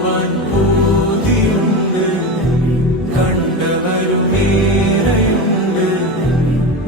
കാണുവാൻ പൂതിയുണ്ട്, കണ്ടവരുമേറെയുണ്ട്,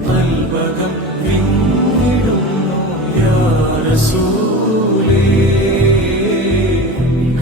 നൽവകം വിങ്ങിടുന്നു യാ റസൂലേ.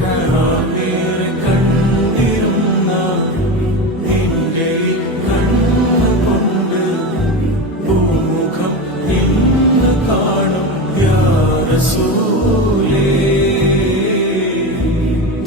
ഹറാമേറെ കണ്ടിരുന്ന നിന്റെ കണ്ണുകൊണ്ട് ഭൂമുഖം ഇന്ന് കാണും യാ റസൂലേ.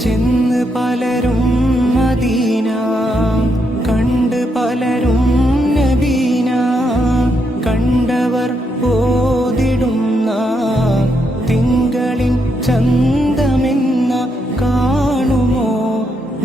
ചെന്ന് പലരും മദീന, കണ്ട് പലരും നബീന, കണ്ടവർ ഓതിടുന്ന തിങ്കളിൻ ചന്തമെന്ന കാണുമോ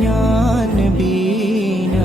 ഞാൻ നബീന.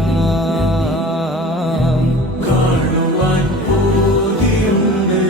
കാണുവാൻ പൂതിയുണ്ട്,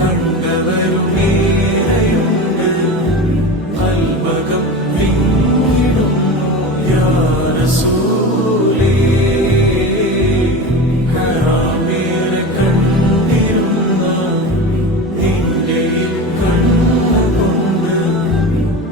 കണ്ടവരുമേറെയുണ്ട്, നൽവകം വിങ്ങിടുന്നു യാ റസൂലേ. ഹറാമേറെ കണ്ടിരുന്ന നിന്റെ കണ്ണുകൊണ്ട്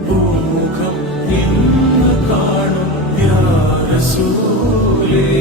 ഭൂമുഖം ഇന്ന് കാണും യാ റസൂലേ.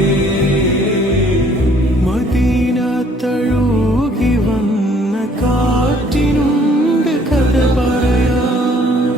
മദീന തഴുകി വന്ന കാറ്റിനുണ്ട് കഥ പറയാൻ,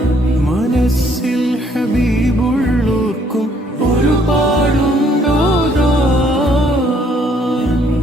മനസ്സിൽ ഹബീബുള്ളോർക്കും ഒരുപാടുണ്ടോതാൻ.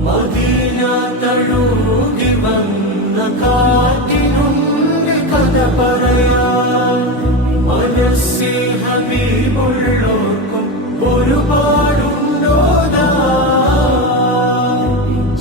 മദീന തഴുകി വന്ന കാറ്റിനുണ്ട് കഥ പറയാൻ, മനസ്സിൽ ഹബീബുള്ളോർക്കും ഒരുപാടുണ്ടോതാൻ.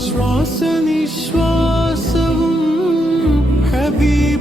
ശ്വാസനിശ്വാസവും ഹബീബാക്കിയോർക്കും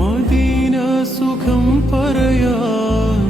മദീന സുഖം പറയാൻ,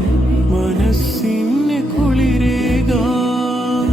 മനസ്സിന് കുളിരേകാൻ.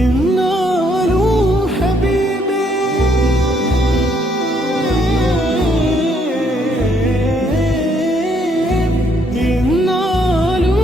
എന്നാലും ഹബീബേ, എന്നാലും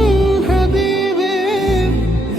ഹബീബേ,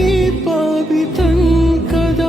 ഈ പാപി തൻ കഥ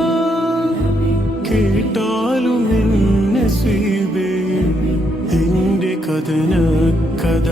കേട്ടാലും എന്നെ സ്വീബേ, എന്റെ കഥന കഥ.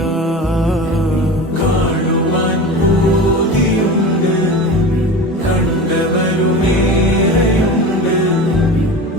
കാണുവാൻ പൂതിയുണ്ട്, കണ്ടവരുമേറെയുണ്ട്,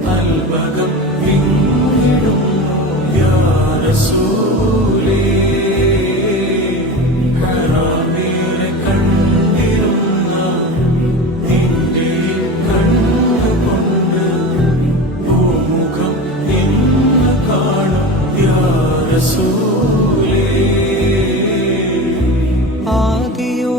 നൽവകം വിങ്ങിടുന്നു യാ റസൂലേ. ഹറാമേറെ കണ്ടിരുന്ന നിന്റെ കണ്ണുകൊണ്ട് ഭൂമുഖം ഇന്ന് കാണും യാ റസൂലേ.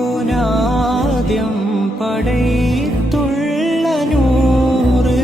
ആദിയോനാദ്യം പടയത്തുള്ള നൂറ്,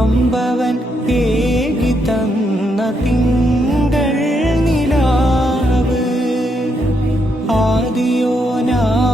അമ്പവൻ ഏകി തന്ന തിങ്കൾ നിലാവ്. ആദിയോനാദ്യം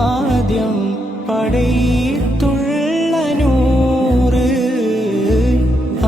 പടയത്തുള്ള നൂറ്,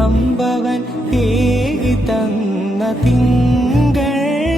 അമ്പവൻ ഏകി തന്ന തിങ്കൾ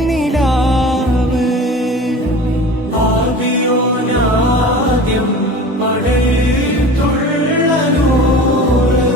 നിലാവ്. ആദിയോനാദ്യം പടയത്തുള്ള നൂറ്,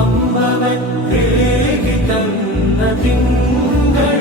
അമ്പവൻ ഏകി തന്ന തിങ്കൾ